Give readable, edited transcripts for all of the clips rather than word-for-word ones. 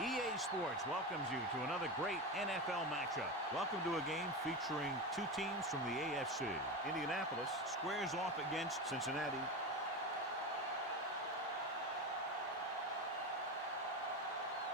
EA Sports welcomes you to another great NFL matchup. Welcome to a game featuring two teams from the AFC. Indianapolis squares off against Cincinnati.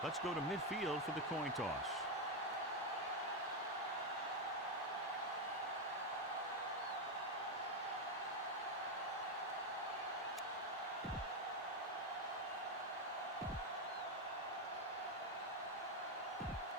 Let's go to midfield for the coin toss.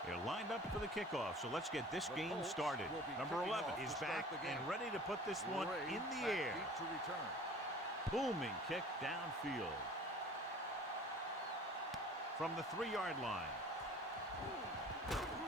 They're lined up for the kickoff, so let's get this game started. Number 11 is back and ready to put this one in the air. Booming kick downfield. From the 3-yard line.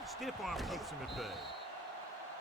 Stiff arm keeps him at bay.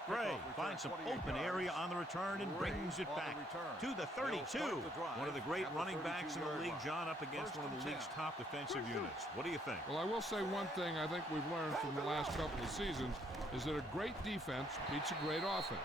Gray finds some open area on the return and brings it back to the 32. One of the great running backs in the league, John, up against one of the league's top defensive units. What do you think? Well, I will say one thing I think we've learned from the last couple of seasons is that a great defense beats a great offense.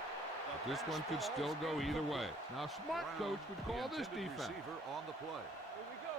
But this one could still go either way. Now, a smart coach would call this defense. On the play. Here we go.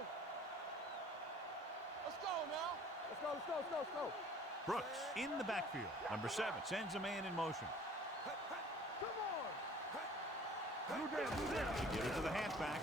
Let's go now. Let's go, let's go, let's go, let's go. Brooks in the backfield. Number 7 sends a man in motion. Come on. Blue down. Give it to the halfback.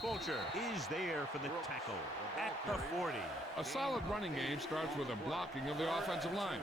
Fulcher is there for the tackle at the 40. A solid running game starts with a blocking of the offensive line.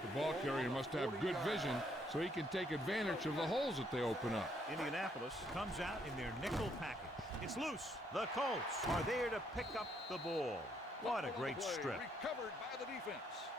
The ball carrier must have good vision so he can take advantage of the holes that they open up. Indianapolis comes out in their nickel package. It's loose. The Colts are there to pick up the ball. What a great strip. Recovered by the defense.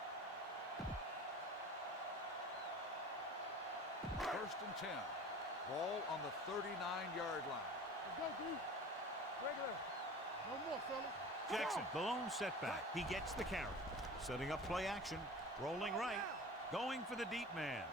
First and 10. Ball on the 39-yard line. Let's go, dude. Regular. No more, fellas. Jackson, the lone setback. He gets the carry. Setting up play action. Rolling right. Going for the deep man.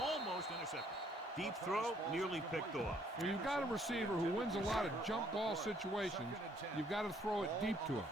Almost intercepted. Deep throw, nearly picked off. When you've got a receiver who wins a lot of jump ball situations, you've got to throw it deep to him.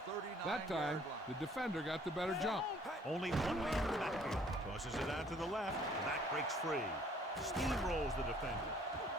That time, the defender got the better jump. Only one man in the backfield. Tosses it out to the left. Back breaks free. Steamrolls the defender.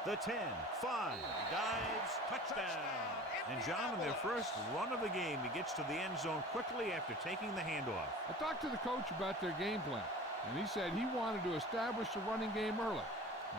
The 10, 5, dives, touchdown. And John, in their first run of the game, he gets to the end zone quickly after taking the handoff. I talked to the coach about their game plan, and he said he wanted to establish the running game early.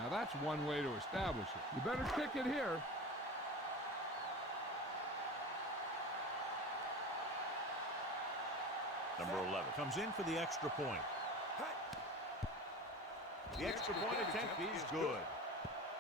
Now that's one way to establish it. You better kick it here. Number 11 comes in for the extra point. The extra point attempt is good.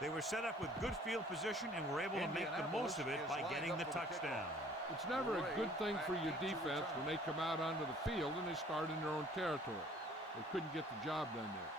They were set up with good field position and were able to make the most of it by getting the touchdown. It's never a good thing for your defense when they come out onto the field and they start in their own territory. They couldn't get the job done there.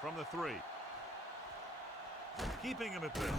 From the 3. Keeping him at bay.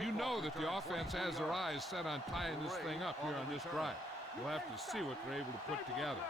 You know that the offense has their eyes set on tying this thing up here on this drive. You'll have to see what they're able to put together.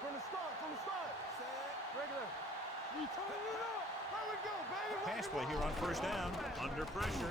From the start. Regular. We turn it up. There we go, baby. Pass play here on first down. Under pressure.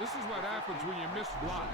This is what happens when you miss block.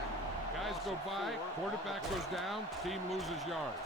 Guys go by, quarterback goes down, team loses yards.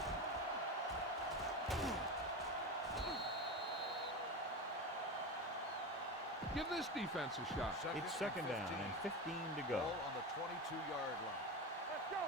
Give this defense a shot. It's second down and 15 to go. Ball on the 22-yard line. Let's go.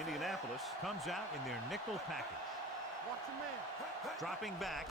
Indianapolis comes out in their nickel package. Watch your man. Dropping back.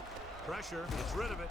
Pressure. Gets rid of it.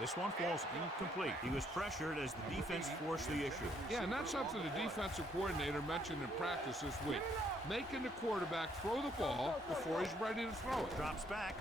This one falls incomplete. He was pressured as the defense forced the issue. Yeah, and that's something the defensive coordinator mentioned in practice this week. Making the quarterback throw the ball before he's ready to throw it. Drops back.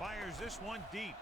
Fires this one deep.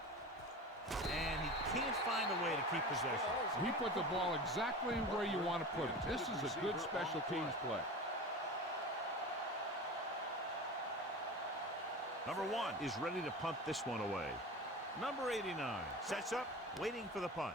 And he can't find a way to keep possession. He put the ball exactly where you want to put it. This is a good special teams play. Number 1 is ready to punt this one away. Number 89 sets up, waiting for the punt.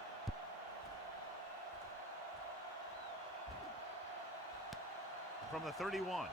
From the 31.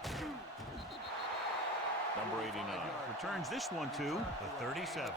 Number 89 returns this one to the 37. 5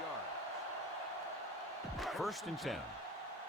yards. First and 10.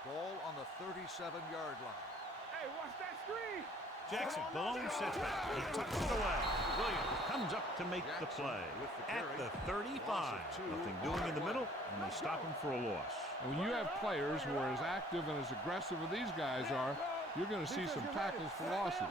Ball on the 37-yard line. Hey, watch that screen. Jackson, the lone setback. He tucks it away. Williams comes up to make the play at the 35. Nothing doing in the middle, and they stop him for a loss. And when you have players who are as active and as aggressive as these guys are, you're going to see some tackles for losses.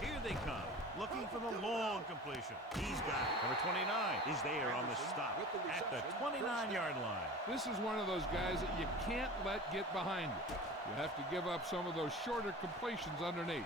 Here they come, looking for the long completion. He's got it. Number 29 is there on the stop at the 29-yard line. This is one of those guys that you can't let get behind you. You have to give up some of those shorter completions underneath.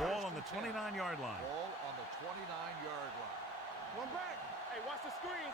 Ball on the 29-yard line. Ball on the 29-yard line. One back. Hey, watch the screen.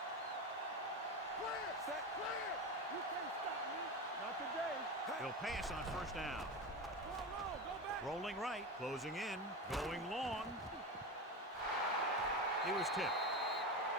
Clear. Set. Clear. You can't stop me. Not today. He'll pass on first down. Go long. Go back. Rolling right, closing in, going long. He was tipped.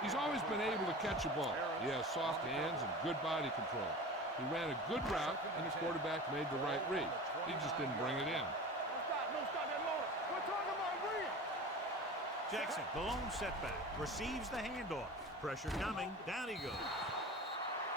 He's always been able to catch a ball. He has soft hands and good body control. He ran a good route, and the quarterback made the right read. He just didn't bring it in. No stop that motor. We're talking about read. Jackson, the lone setback, receives the handoff. Pressure coming, down he goes.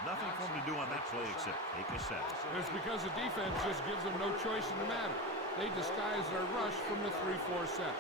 Nothing for him to do on that play except take a sack. It's because the defense just gives them no choice in the matter. They disguise their rush from the 3-4 set.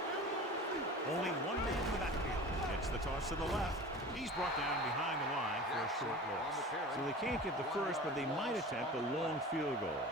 Only one man in the backfield. It's the toss to the left. He's brought down behind the line for a short loss. So they can't get the first, but they might attempt a long field goal.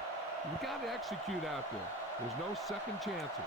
You got to execute out there. There's no second chances.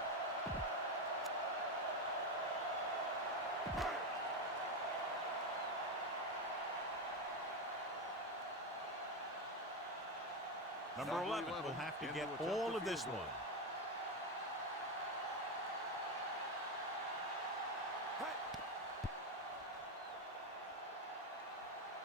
Number 11 will have to get all of this one.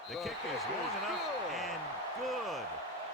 The kick is long enough and good.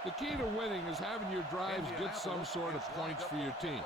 The key to winning is having your drives get some sort of points for your team.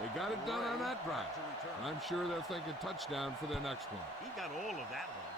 They got it done on that drive. And I'm sure they're thinking touchdown for their next one. He got all of that one.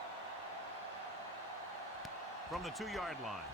From the 2-yard line.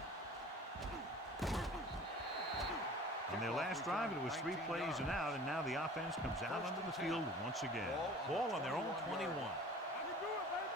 On their last drive, it was 3 plays and out, and now the offense comes out onto the field once again. Ball on their own 21. I can do it, baby.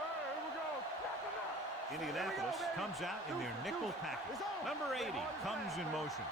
All right, here we go. Pack 'em up. Indianapolis comes out in their nickel package. Number 80 comes in motion.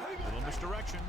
Little misdirection.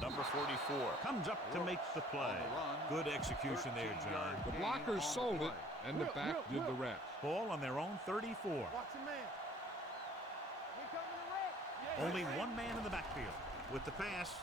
Number 44 comes up to make the play. Good execution there, John. The blockers sold it, and the back did the rest. Ball on their own 34. Watch your man. We coming to wreck. Only one man in the backfield. With the pass,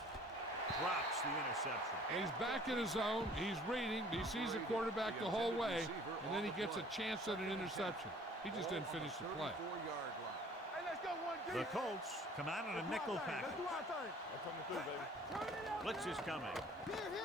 drops the interception. And he's back in his zone. He's reading. He sees the quarterback the whole way, and then he gets a chance at an interception. He just didn't finish the play. Hey, let's go one deep. The Colts come out in a nickel package. Let's do our thing. I'm coming through, baby. Turn it up. Blitz is coming.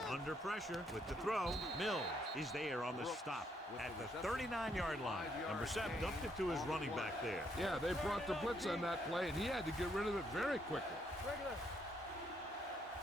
Under pressure with the throw. Mills is there on the stop at the 39-yard line. Number 7 dumped it to his running back there. Yeah, they brought the blitz on that play, and he had to get rid of it very quickly. Regular.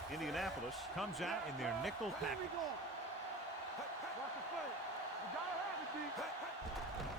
Indianapolis comes out in their nickel Here we package. go. Watch the play. You gotta have it, D.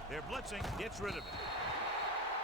They're blitzing, gets rid of it.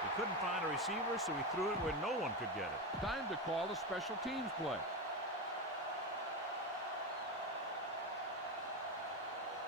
He couldn't find a receiver, so he threw it where no one could get it. Time to call the special teams play.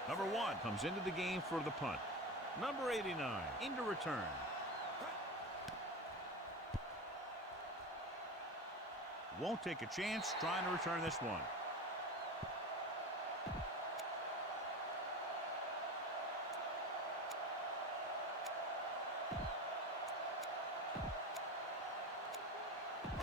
Number 1 comes into the game for the punt. Number 89 into return. Won't take a chance trying to return this one.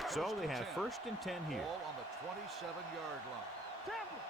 So they have 1st and 10 here. Ball on the 27-yard line. Tampa.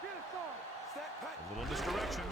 Get it started. Set. A little misdirection.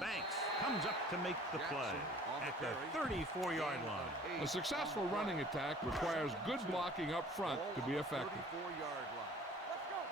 Banks comes up to make the play at the 34-yard line. A successful running attack requires good blocking up front to be effective. 34-yard line. Let's go.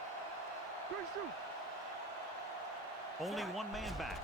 Good shoot. Only one man back.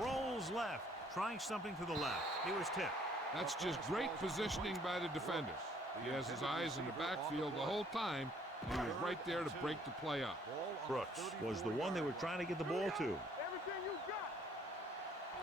Rolls left, trying something to the left. He was tipped. That's just great positioning by the defender. He has his eyes in the backfield the whole time, and he was right there to break the play up. Brooks was the one they were trying to get the ball to. Everything you got.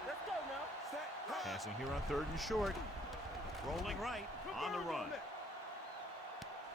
Let's go now. Set. Passing here on 3rd and short. Rolling right on the run.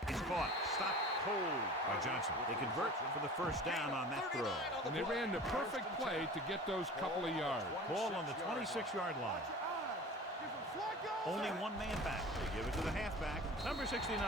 He's caught. Stopped cold by Johnson. They convert for the 1st down on that throw. And they ran the perfect play to get those couple of yards. Ball on the 26-yard line. Watch your eyes. Get some Flacco. Only one man back. They give it to the halfback. Number 69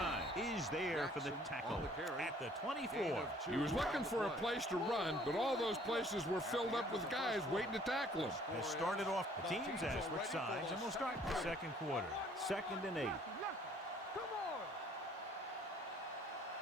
is there for the tackle at the 24. He was looking for a place to run, but all those places were filled up with guys waiting to tackle him. Has started off. The teams have switched sides, and we'll start the second quarter. 2nd and 8. Come on.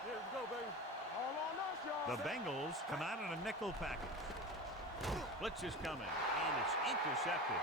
Here we go, baby. All on us, y'all. The Bengals come out in a nickel package. Blitz is coming, and it's intercepted.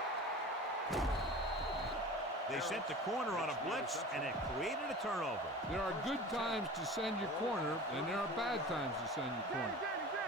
They sent the corner on a blitz, and it created a turnover. There are good times to send your corner, and there are bad times to send your corner.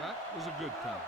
That was a good time.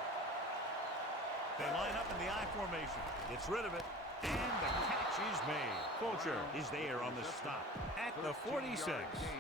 They line up in the I formation. Gets rid of it, and the catch is made. Fulcher is there on the stop at the 46.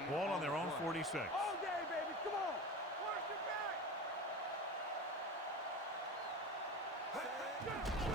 Ball on their own 46. All day, baby. Come on. Watch it back.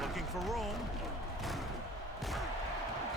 Looking for room.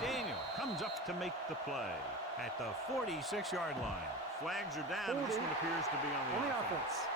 Daniel comes up to make the play at the 46-yard line. Flags are down, and this one appears to be on the offense.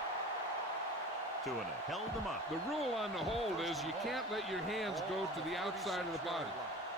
2 and 8. Held them up. The rule on the hold is you can't let your hands go to the outside of the body.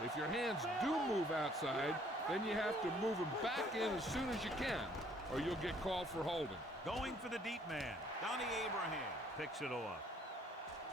If your hands do move outside, then you have to move them back in as soon as you can, or you'll get called for holding. Going for the deep man. Donnie Abraham picks it off.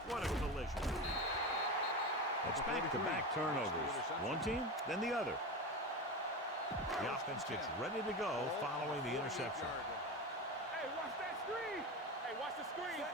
What a collision. It's back-to-back turnovers. One team, then the other. The offense gets ready to go following the interception. Hey, watch that screen. Hey, watch the screen.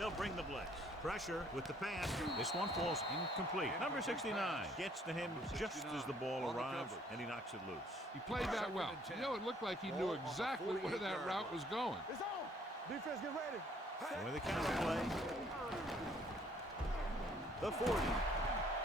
They'll bring the blitz. Pressure with the pass. This one falls incomplete. Number 69 gets to him just as the ball arrives, and he knocks it loose. He played that well. You know, it looked like he knew exactly where that route was going. It's on. Defense, get ready. With the counter play. The 40.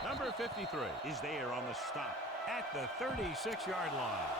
Number 53 is there on the stop at the 36-yard line.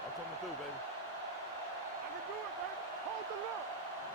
I'm coming through, baby. I can do it, baby. Hold the look.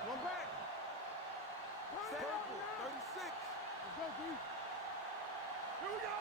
One back. 36. Let's go, D. Here we go.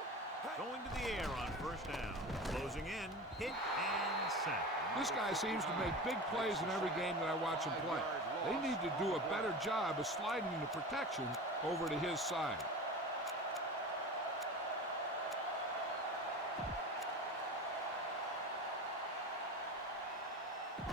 Going to the air on first down. Closing in. Hit and sack. This guy seems to make big plays in every game that I watch him play. They need to do a better job of sliding the protection over to his side.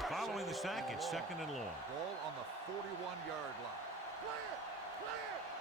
Following the sack, it's 2nd and long. Ball on the 41-yard line. Clear.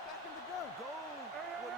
Back in the gun. Go. 49.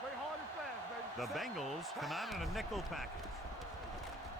Play hard and fast, baby. The Bengals come out in a nickel package.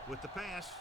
With the pass,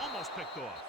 almost picked off.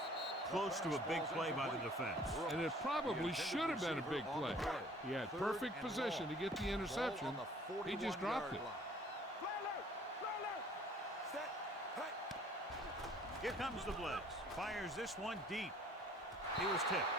Close to a big play by the defense. And it probably should have been a big play. He had perfect position to get the interception. He just dropped it. Here comes the blitz. Fires this one deep. He was tipped.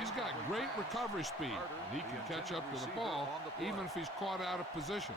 He's got great recovery speed, and he can catch up to the ball even if he's caught out of position.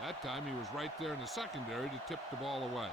That time he was right there in the secondary to tip the ball away.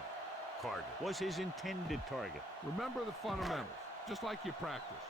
Carter was his intended target. Remember the fundamentals, just like you practice.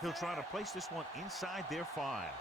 He'll try to place this one inside their 5.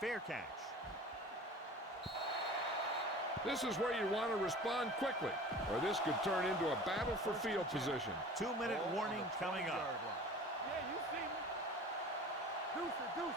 Fair catch. This is where you want to respond quickly, or this could turn into a battle for field position. 2-minute warning coming up. Yeah, you see me. Deuce it.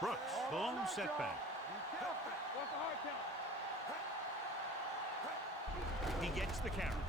Brooks, the lone setback. Be careful. What's the hard count? He gets the carry.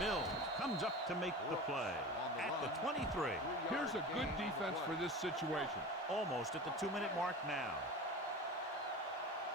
Mills comes up to make the play at the 23. Here's a good defense for this situation. Almost at the 2-minute mark now.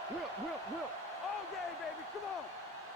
Will. All day, baby. Come on.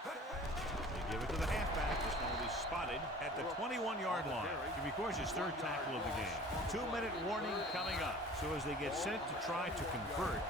They give it to the halfback. This one will be spotted at the 21-yard line. He records his 3rd tackle of the game. 2-minute warning coming up. So as they get set to try to convert,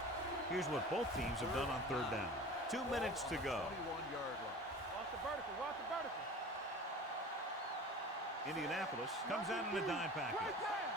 here's what both teams have done on 3rd down. 2 minutes to go. Watch the vertical. Indianapolis comes out in a dime package. Right there.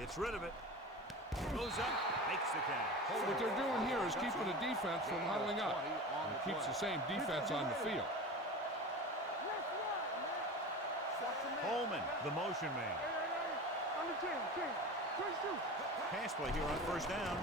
Gets rid of it. Goes up, makes the catch. What they're doing here is keeping the defense from huddling up. And it keeps the same defense on the field. Holman, the motion man. On the 10. Pass play here on first down.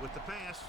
With the pass,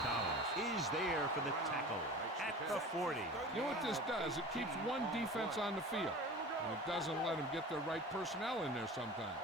Collins is there for the tackle at the 40. You know what this does? It keeps one defense on the field, and it doesn't let them get the right personnel in there sometimes.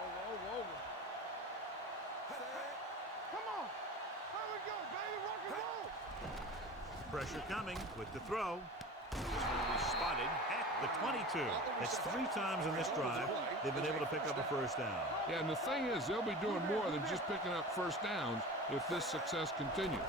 Come on. Here we go, baby. Rock and roll. Pressure coming with the throw. This one will be spotted at the 22. That's 3 times in this drive they've been able to pick up a first down. Yeah, and the thing is, they'll be doing more than just picking up first downs if this success continues.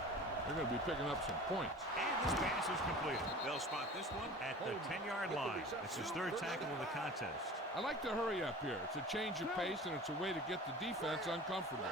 They're going to be picking up some points. And this pass is completed. They'll spot this one at the 10-yard line. It's his 3rd tackle of the contest. I like to hurry up here. It's a change of pace, and it's a way to get the defense uncomfortable.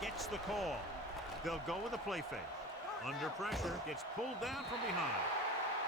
Gets the call. They'll go with a play fake. Under pressure, gets pulled down from behind.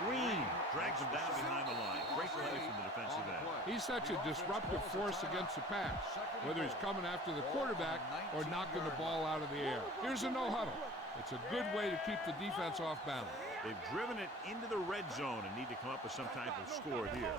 Green drags him down behind the line. Great play from the defensive end. He's such a disruptive force against the pass, whether he's coming after the quarterback or knocking the ball out of the air. Here's a no-huddle. It's a good way to keep the defense off balance. They've driven it into the red zone and need to come up with some type of score here.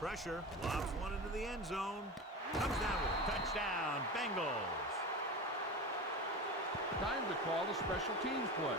Pressure, lobs one into the end zone. Comes down with a touchdown, Bengals. Time to call the special teams play.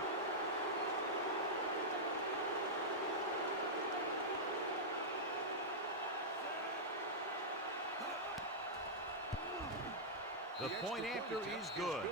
The point after is good.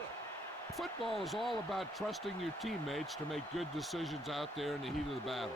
Football is all about trusting your teammates to make good decisions out there in the heat of the battle.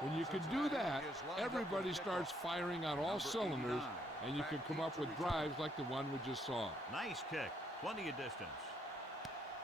When you can do that, everybody starts firing on all cylinders, and you can come up with drives like the one we just saw. Nice kick. Plenty of distance.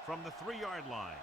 From the 3-yard line.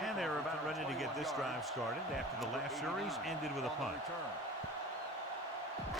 And they're about ready to get this drive started after the last series ended with a punt.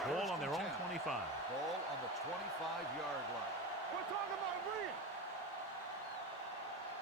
Ball on their own 25. Ball on the 25-yard line. We're talking about bringing.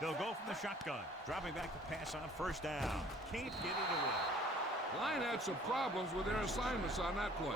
They'll go from the shotgun. Dropping back to pass on first down. Can't get it away. Line had some problems with their assignments on that play.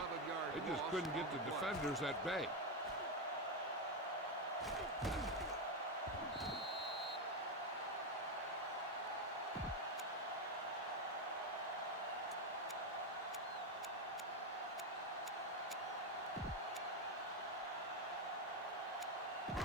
They just couldn't get the defenders at bay.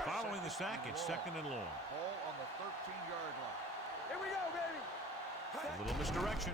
Following the sack, it's 2nd and long. Ball on the 13-yard line. Here we go, baby. A little misdirection.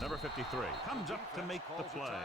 Number 53 comes up to make the play.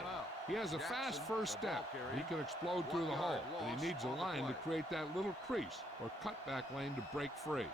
He has a fast first step. He can explode through the hole, and he needs a line to create that little crease or cutback lane to break free.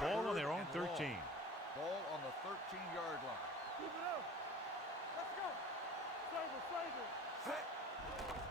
Ball on their own 13. Ball on the 13-yard line. Keep it up. Let's go. Flavor. Set.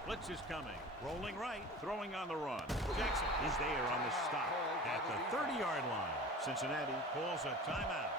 Blitz is coming. Rolling right, throwing on the run. Jackson is there on the stop at the 30-yard line. Cincinnati calls a timeout.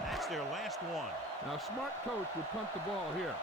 That's their last one. Now, a smart coach would punt the ball here.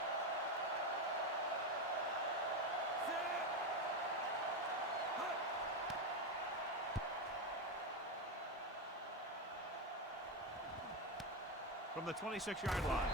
From the 26-yard line.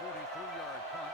43-yard punt.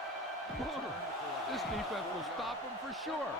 This defense will stop him for sure.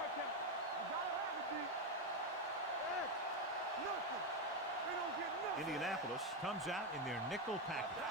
Indianapolis comes out in their nickel package.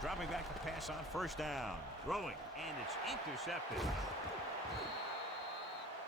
Dropping back to pass on first down. Throwing, and it's intercepted.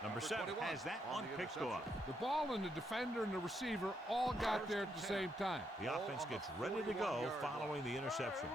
Number 7 has that one picked off. The ball and the defender and the receiver all got there at the same time. The offense gets ready to go following the interception.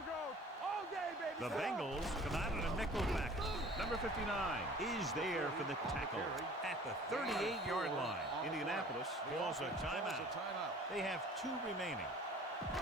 The Bengals come out in a nickel package. Number 59 is there for the tackle at the 38-yard line. Indianapolis calls a timeout. They have 2 remaining.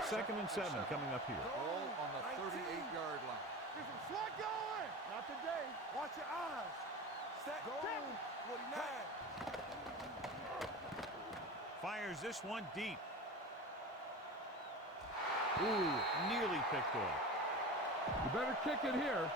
2nd and 7 coming up here. Ball on the 38-yard line. Get some slack going. Not today. Watch your eyes. Set. Go. 49. Fires this one deep. Ooh, nearly picked off. You better kick it here.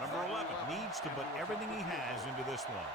Number 11 needs to put everything he has into this one.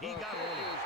He got all of it.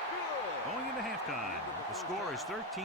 Going into halftime, the score is 13-7.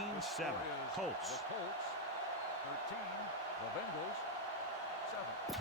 Colts. The Colts, 13. The Bengals, 7.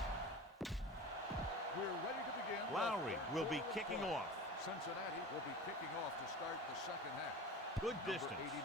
We're ready to begin. Lowry will be kicking off. Cincinnati will be kicking off to start the second half. Good Number distance. 89,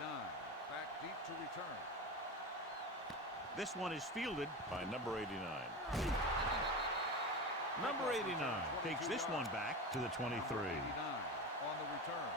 back deep to return. This one is fielded by number 89. Number 89 takes this one back to the 23. Number 89 on the return.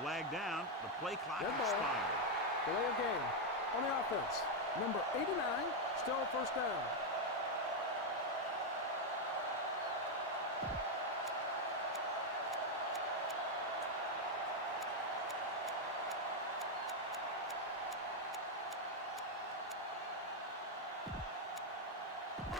Flag down. The play clock Good ball. expired. Delay of game on the offense. Number 89, still first down.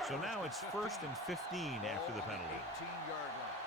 So now it's 1st and 15 after the penalty. 18-yard line.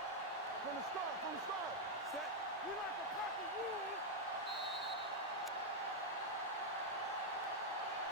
From the start. Set. We like the pocket rules.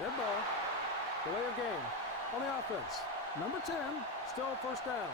Good ball. Delay of game on the offense. Number 10, still first down.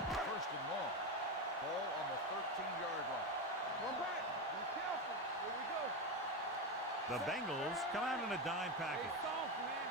First and long. Ball on the 13-yard line. One back. Be careful. Here we go. The Bengals come out in a dime package. Hey, soft, man.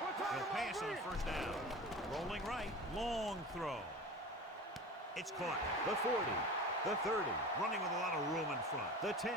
What time They'll am I pass on being? first down. Rolling right. Long throw. It's caught. The 40. The 30. Running with a lot of room in front. The 10.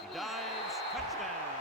He dives. Touchdown.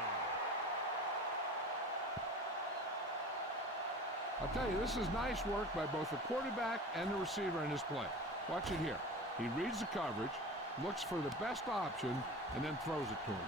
I'll tell you, this is nice work by both the quarterback and the receiver in this play. Watch it here. He reads the coverage, looks for the best option, and then throws it to him.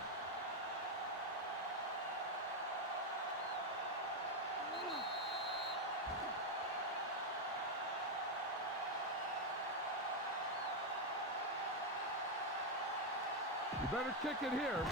You better kick it here.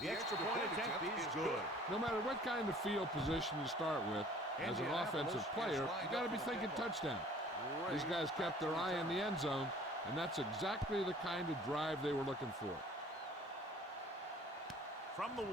The extra point attempt is good. No matter what kind of field position you start with, as an offensive player, you got to be thinking touchdown. These guys kept their eye on the end zone, and that's exactly the kind of drive they were looking for. From the 1.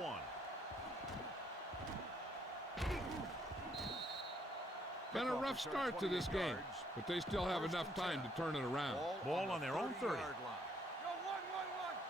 Been a rough start to this game, but they still have enough time to turn it around. Ball on their own 30. Yo, one.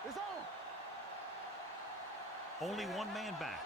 It's on. Only one man back.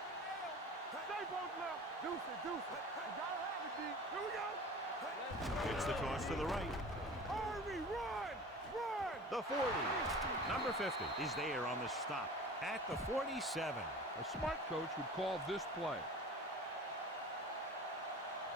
Stay both left. Deuce it. You gotta have it, D. Here we go. It's the toss to the right. Harvey, run. The 40. Number 50 is there on the stop at the 47. A smart coach would call this play.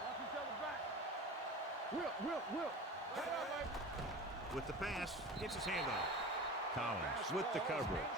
Watch each other back. Will. With the pass, gets his hand on it. Collins with the coverage.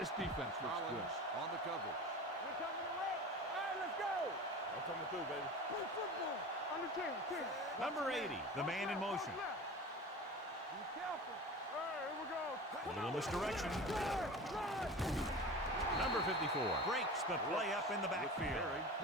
This defense looks good. Collins on the coverage. We're coming to right. All right, let's go. I'm coming through, baby. Play football. Under 10. Number 80, the man in motion. Be careful. All right, here we go. A little misdirection. Number 54 breaks the play up in the backfield.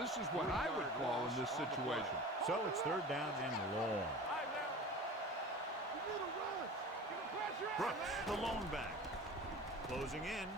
This is what I would call in this situation. So it's 3rd down and long. All right, now. You need to run. Get the pressure out, Brooks, man. the lone back. Closing in.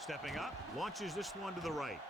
Stepping up, launches this one to the right.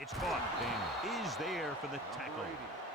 It's caught. Daniel is there for the tackle.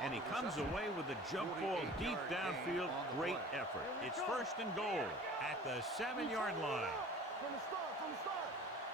And he comes away with the jump ball deep downfield. Great effort. It's 1st and goal at the 7-yard line. From the start.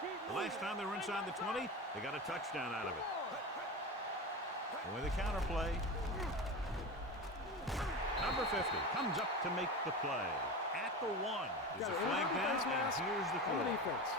Keep The last time they were inside the 20, they got a touchdown out of it. And with a counterplay, number 50 comes up to make the play. At the 1 is Got a it. flag down, Defense and mask here's the on the call. defense.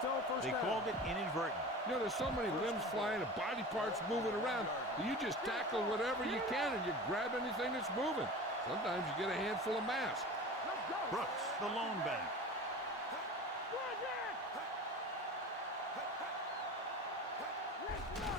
Still first They down. called it inadvertent. You know, there's so many limbs flying and body parts moving around that you just tackle whatever you can and you grab anything that's moving. Sometimes you get a handful of mass. Let's go. Brooks, the lone back. Run, man.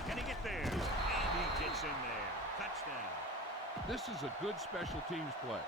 Can he get there? And he gets in there. Touchdown. This is a good special teams play.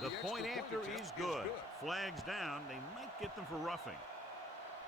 The point after is good. Flags down. They might get them for roughing.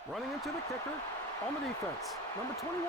Running into the kicker on the defense. Number 21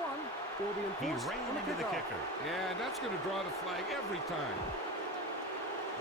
will be He enforced ran on the into the kickoff. kicker. Yeah, that's going to draw the flag every time.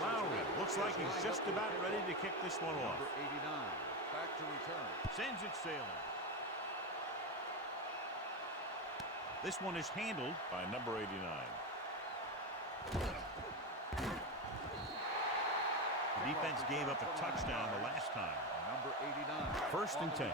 Lowry looks like he's just about ready to kick this one off. Number 89, back to return. Sends it sailing. This one is handled by number 89. The defense gave up a touchdown the last time. Number 89. First and 10.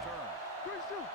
Good shoot.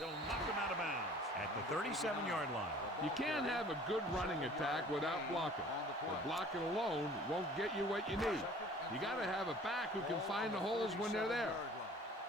They'll knock him out of bounds at the 37-yard line. You can't have a good running attack without blocking. The blocking alone won't get you what you need. You got to have a back who can find the holes when they're there.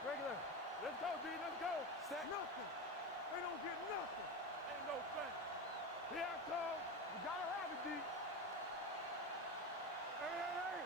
Regular. Let's go, D. Let's go. Nothing. They don't get nothing. Ain't no thing. Here I come. You gotta have it, D. Hey.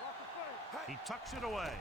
Watch the play. He tucks it away.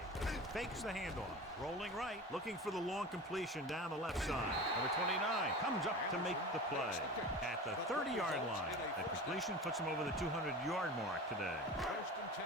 Fakes the handoff. Rolling right. Looking for the long completion down the left side. Number 29 comes up to make the play. At the 30-yard line. That completion puts him over the 200-yard mark today. First and 10.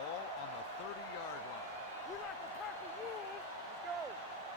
Ball on the 30-yard line. We like to tackle rules. Let's go.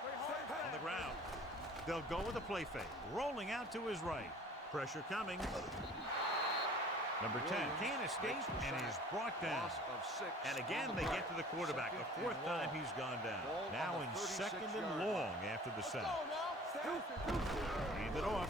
Play hard. On the ground. They'll go with a play fake. Rolling out to his right. Pressure coming. Number 10 can't escape and is brought down. Loss of 6. And again, they get to the quarterback. The fourth time he's gone down. Now in second and long after the sack. Hand it off.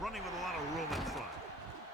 Running with a lot of room in front.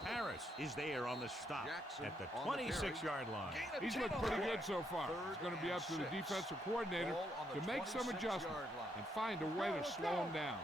Harris is there on the stop at the 26-yard line. He's looked pretty good so far. It's going to be up to the defensive coordinator to make some adjustments and find a way to slow him down.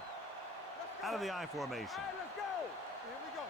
Out of the I formation. All right, let's go. Here we go.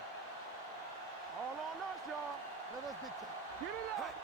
All on us, y'all. Let us dictate. Get it out.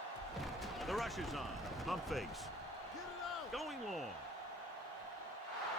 The rush is on. Pump fakes. Get it out. Going long.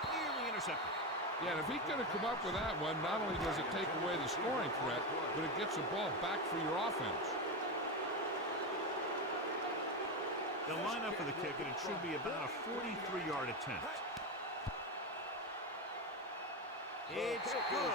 Nearly intercepted. Yeah, and if he could have come up with that one, not only does it take away the scoring threat, but it gets the ball back for your offense. They'll line up for the kick, and it should be about a 43-yard attempt. It's good.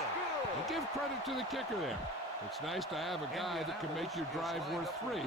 And give credit to the kicker there. It's nice to have a guy that can make your drive worth 3,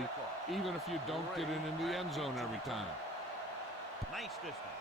even if you don't get it in the end zone every time. Nice distance.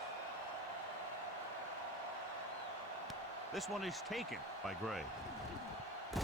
This one is taken by Gray. The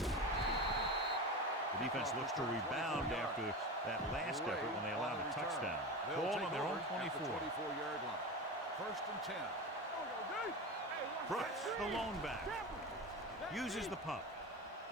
defense looks to rebound after that last effort when they allowed a touchdown. Ball on their own 24. 24-yard line. First and 10. Brooks, the lone back, uses the pump.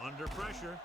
Under pressure.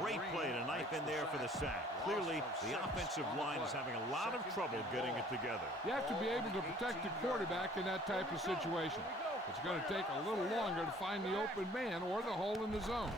Great play to knife in there for the sack. Clearly, the offensive line is having a lot of trouble getting it together. You have to be able to protect the quarterback in that type of situation. It's going to take a little longer to find the open man or the hole in the zone.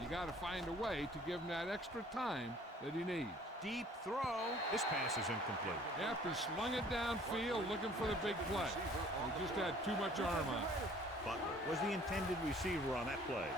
You got to find a way to give him that extra time that he needs. Deep throw. This pass is incomplete. After slung it downfield looking for the big play. He just had too much arm on it. Butler was the intended receiver on that play.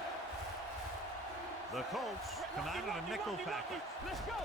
The Colts come out in a nickel package. Let's go.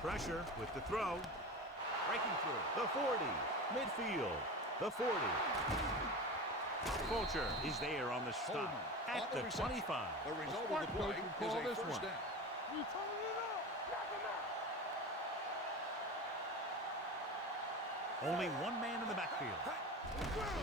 Pressure with the throw. Breaking through. The 40. Midfield. The 40. Fulcher is there on the stop at the 25. The result smart of the play coach will call is a this first one. down. You turn it up. Knock him out. Only one man in the backfield.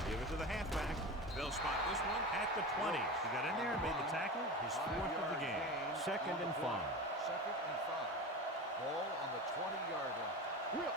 Give it to the halfback. They'll spot this one at the 20. He got in there and made the tackle. His fourth of the game. Second and 5. Second and 5. Ball on the 20-yard line. Will.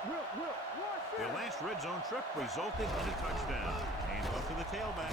Their last red zone trip resulted in a touchdown. Hands off to the tailback.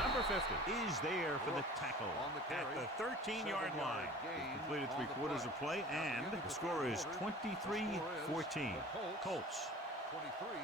Number 50 is there for the tackle at the 13-yard line. He's completed 3/4 of play, and the score is 23-14. Colts. 23.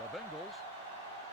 The Bengals.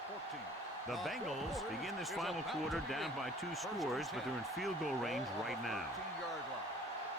14. The Bengals begin this final quarter down by 2 scores, but they're in field goal range right now. 13-yard line.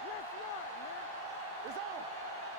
Let's run, man. It's on.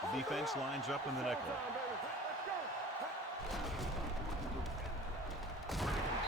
The defense lines up in the nickel. Let's go.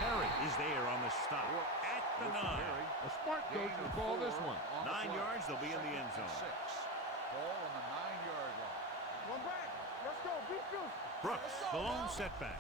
Perry is there on the stop at the 9. A smart coach will call this one. 9 yards, they'll be in the end zone. 6. Ball on the 9-yard line. One back. Let's go. Beat Bills. Brooks, the lone setback.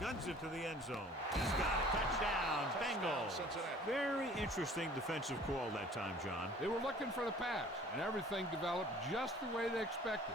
Guns it to the end zone. He's got it. Touchdown, Bengals. Very interesting defensive call that time, John. They were looking for the pass, and everything developed just the way they expected.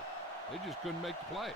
They just couldn't make the play.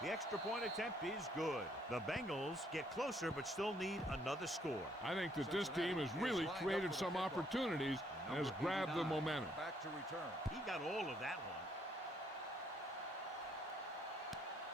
The extra point attempt is good. The Bengals get closer but still need another score. I think that this team has really created some opportunities and has grabbed the momentum. Back to return. He got all of that one.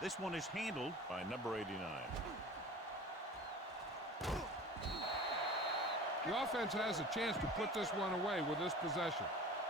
This one is handled by number 89. The offense has a chance to put this one away with this possession.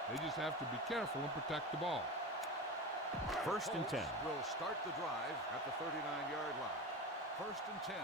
They just have to be careful and protect the ball. First and 10. Will start the drive at the 39-yard line. First and 10.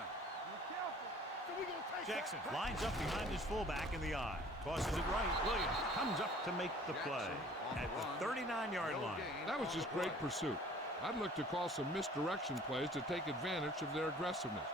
Jackson lines up behind his fullback in the I. Tosses it right. Williams comes up to make the play at the 39-yard line. That was just great pursuit. I'd look to call some misdirection plays to take advantage of their aggressiveness.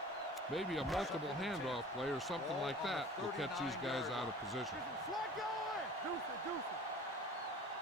Maybe a multiple handoff play or something like that will catch these guys out of position.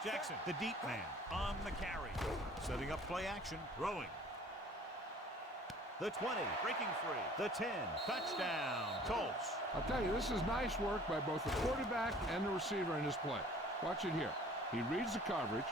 Jackson, the deep man, on the carry. Setting up play action, throwing. The 20, breaking free. The 10, touchdown, Colts. I'll tell you, this is nice work by both the quarterback and the receiver in this play. Watch it here. He reads the coverage,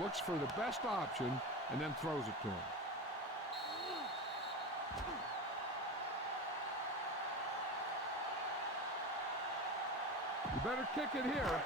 looks for the best option, and then throws it to him. You better kick it here.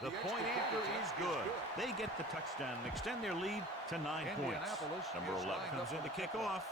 The point after is good. They get the touchdown and extend their lead to 9 points. Number 11 comes in to kick off.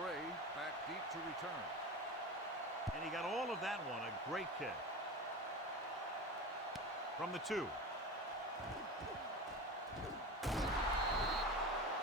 Ray back deep to return. And he got all of that one. A great kick. From the 2.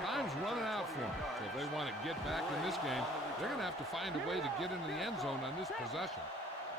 Time's running out for them. So if they want to get back in this game, they're going to have to find a way to get into the end zone on this possession.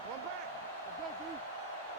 One back. Let's go, dude.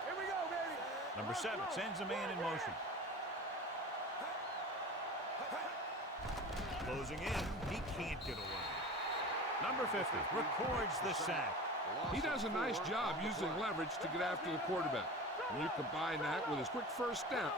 Here we go, baby. Number 7 sends a man in motion. Closing in. He can't get away. Number 50 records the sack. He does a nice job using leverage to get after the quarterback. When you combine that with his quick first step,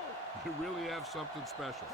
you really have something special.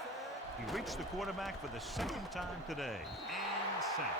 He reached the quarterback for the second time today. And sack.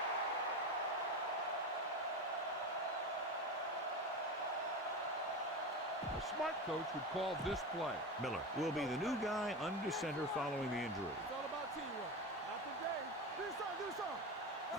A smart coach would call this play. Miller will be the new guy under center following the injury. It's all about teamwork. Not today. Do something.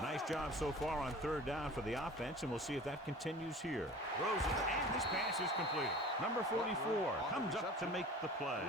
Nice job so far on third down for the offense, and we'll see if that continues here. Throws it, and this pass is completed. Number 44 comes up to make the play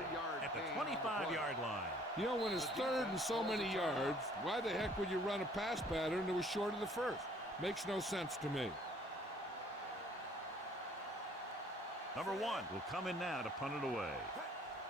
at the 25-yard line. You know, when it's third and so many yards, why the heck would you run a pass pattern that was short of the first? Makes no sense to me. Number 1 will come in now to punt it away.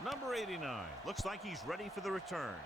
Number 89 looks like he's ready for the return.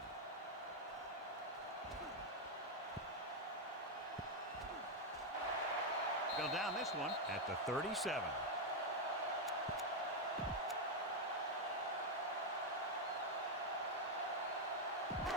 Go down this one at the 37.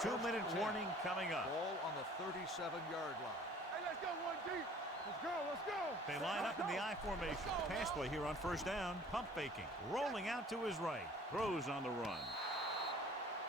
Two-minute warning coming up. Ball on the 37-yard line. Hey, let's go one deep. Let's go. They line up in the I formation. Pass play here on first down. Pump faking. Rolling out to his right. Throws on the run.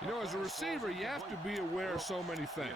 You know, as a receiver, you have to be aware of so many things.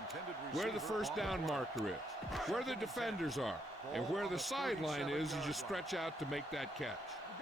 Where the first down marker is, where the defenders are, and where the sideline is as you stretch out to make that catch.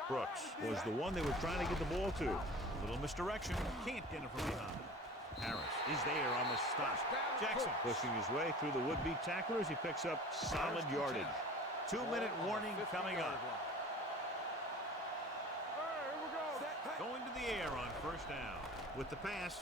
Brooks was the one they were trying to get the ball to. A little misdirection. Can't get him from behind. Harris is there on the stop. Jackson pushing his way through the would-be tacklers. He picks up solid yardage. 2-minute warning coming up. Going to the air on first down. With the pass,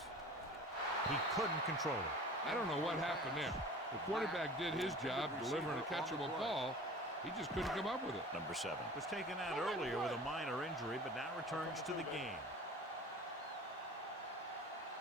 he couldn't control it. I don't know what happened there. The quarterback did his job delivering a catchable ball. He just couldn't come up with it. Number 7 was taken out earlier with a minor injury, but now returns to the game.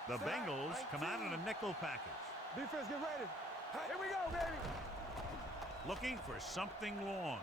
The Bengals come out in a nickel package. Defense, get ready. Here we go, baby. Looking for something long.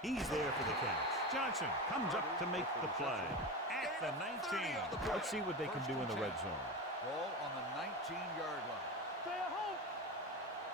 He's there for the catch. Johnson comes up to make the play at the 19. Let's see what they can do in the red zone. Ball on the 19-yard line. Stay at home.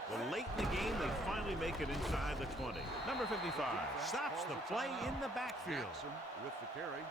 Well, late in the game, they finally make it inside the 20. Number 55 stops the play in the backfield. Jackson with the carry.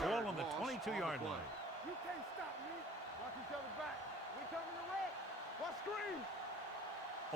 Ball on the 22-yard line. You can't stop me. Watch each other back. We coming to wreck. Watch screen.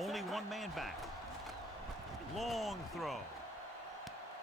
Only one man back. Long throw.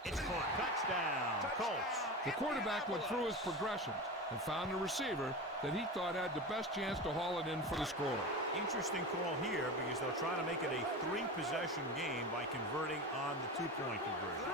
It's caught. Touchdown, Colts. The quarterback went through his progressions and found a receiver that he thought had the best chance to haul it in for the score. Interesting call here because they'll try to make it a 3-possession game by converting on the 2-point conversion.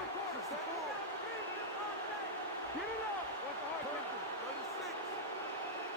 Get it up. What's the hard kick? 36.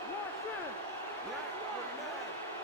Watch it.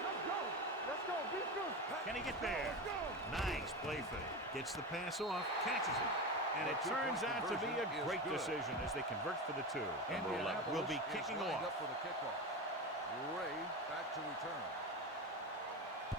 Let's go. Let's go. Beat this. Can he get there? Nice play fake. Gets the pass off, catches it. And it turns out to be a great decision as they convert for the 2. Number 11 will be kicking off. Up for the kickoff. Ray back to return.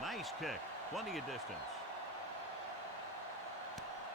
Nice kick. Plenty of distance.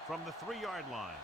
From the 3-yard line.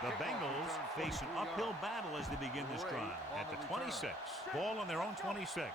The Bengals face an uphill battle as they begin this drive. At the 26. Ball on their own 26.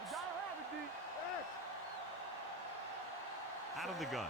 Out of the gun.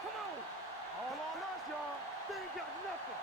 Come on. All on us, y'all. They ain't got nothing.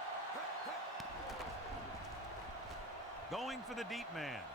Going for the deep man.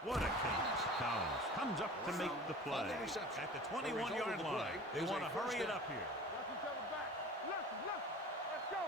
What a case. Collins comes up to make the play. At the 21-yard line. They want to hurry it up here. Watch each other back. Listen. Let's go.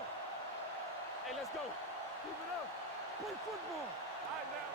Hey, let's go. Keep it up. Play football. All right, now.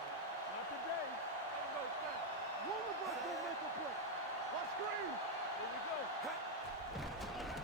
Not today. Ain't no thing. One of us will make a play. Watch screen. Here we go.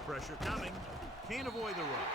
Pressure coming. Can't avoid the run.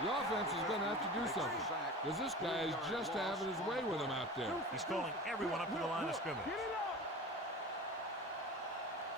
The offense is going to have to do something because this guy is just having his way with him out there. He's calling everyone up to the line of scrimmage. Get it up.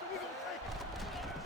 So we gonna take it.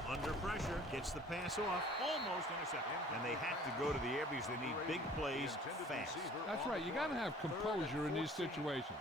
Under pressure, gets the pass off, almost intercepted. And they have to go to the air because they need big plays fast. That's right. You got to have composure in these situations.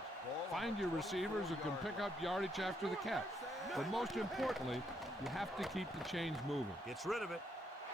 Find your receivers who can pick up yardage after the catch. But most importantly, you have to keep the chains moving. Gets rid of it.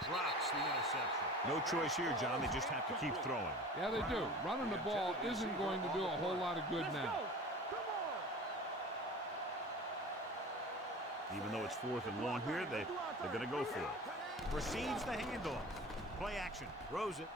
Drops the interception. No choice here, John. They just have to keep throwing. Yeah, they do. Running the ball isn't going to do a whole lot of good now. Even though it's 4th and long here, they're going to go for it. Receives the handoff. Play action. Throws it.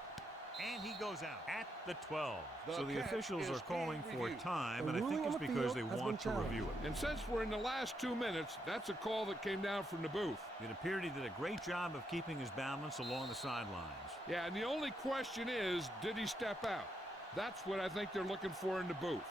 And he goes out at the 12. So the officials are calling for time, and I think it's because they want to review it. And since we're in the last 2 minutes, that's a call that came down from the booth. It appeared he did a great job of keeping his balance along the sidelines. Yeah, and the only question is, did he step out? That's what I think they're looking for in the booth.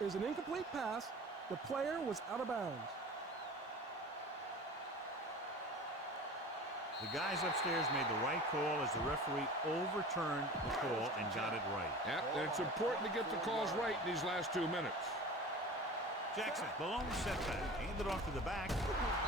Is an incomplete pass. The player was out of bounds. The guys upstairs made the right call as the referee overturned the call and got it right. Yeah, and it's important to get the calls right in these last 2 minutes. Jackson, the lone setback, handed off to the back.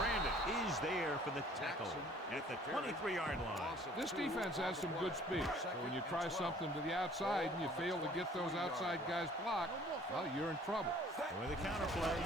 Brandon is there for the tackle at the 23-yard line. This defense has some good speed. So when you try something to the outside and you fail to get those outside guys blocked, well, you're in trouble. With a counter play.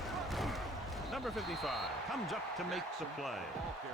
Number 55 comes up to make the play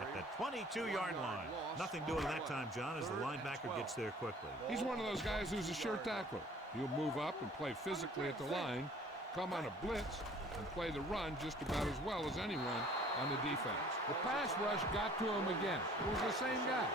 at the 22-yard line. Nothing doing that time, John, as the linebacker gets there quickly. He's one of those guys who's a sure tackler. He'll move up and play physically at the line, come on a blitz, and play the run just about as well as anyone on the defense. The pass rush got to him again. It was the same guy.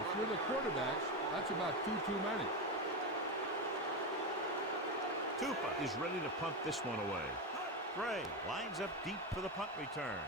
If you're the quarterback, that's about two too many. Tupa is ready to punt this one away. Gray lines up deep for the punt return.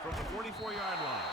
From the 44-yard line.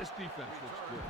This defense looks good.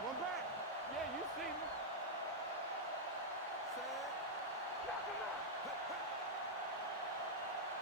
One back. Yeah, you see me. Knock him out.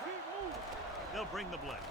Keep moving. They'll bring the blitz.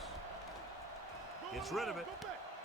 Gets rid of it.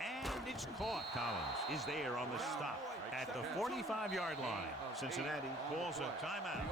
And it's caught. Collins is there on the stop at the 45-yard line. Cincinnati calls a timeout.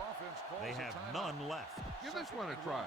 They have none left. Give this one a try.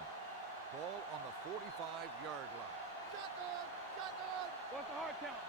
Ball on the 45-yard line. What's the hard count?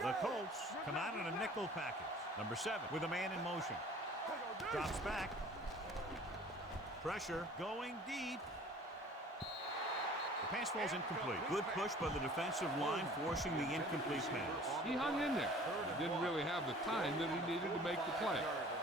The Colts come out in a nickel package. Number 7 with a man in motion. Drops back. Pressure going deep. The pass falls incomplete. Good push by the defensive line, forcing the incomplete pass. He hung in there. He didn't really have the time that he needed to make the play.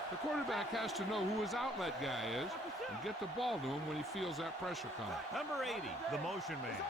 The quarterback has to know who his outlet guy is and get the ball to him when he feels that pressure coming. Number 80, the motion man.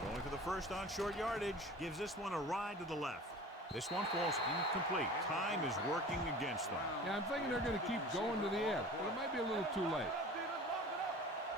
Going for the first on short yardage. Gives this one a ride to the left. This one falls incomplete. Time is working against them. Yeah, I'm thinking they're going to keep going to the air, but it might be a little too late.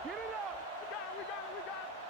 Get it up. We got it.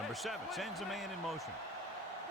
Number 7 sends a man in motion.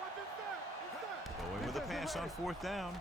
What's it set? Going with a pass on fourth down.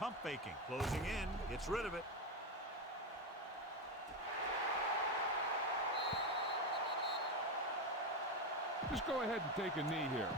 Pump faking. Closing in. Gets rid of it. Just go ahead and take a knee here.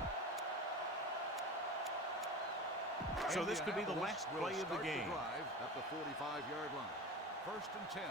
So this could be the last play of the game. At the 45-yard line. First and 10.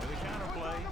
With a counterplay.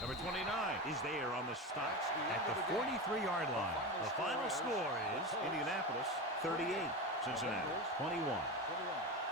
Number 29 is there on the stop at the 43-yard line. The final score is Indianapolis 38, Cincinnati 21.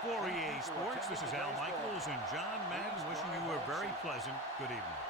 For EA Sports, this is Al Michaels and John Madden wishing you a very pleasant good evening.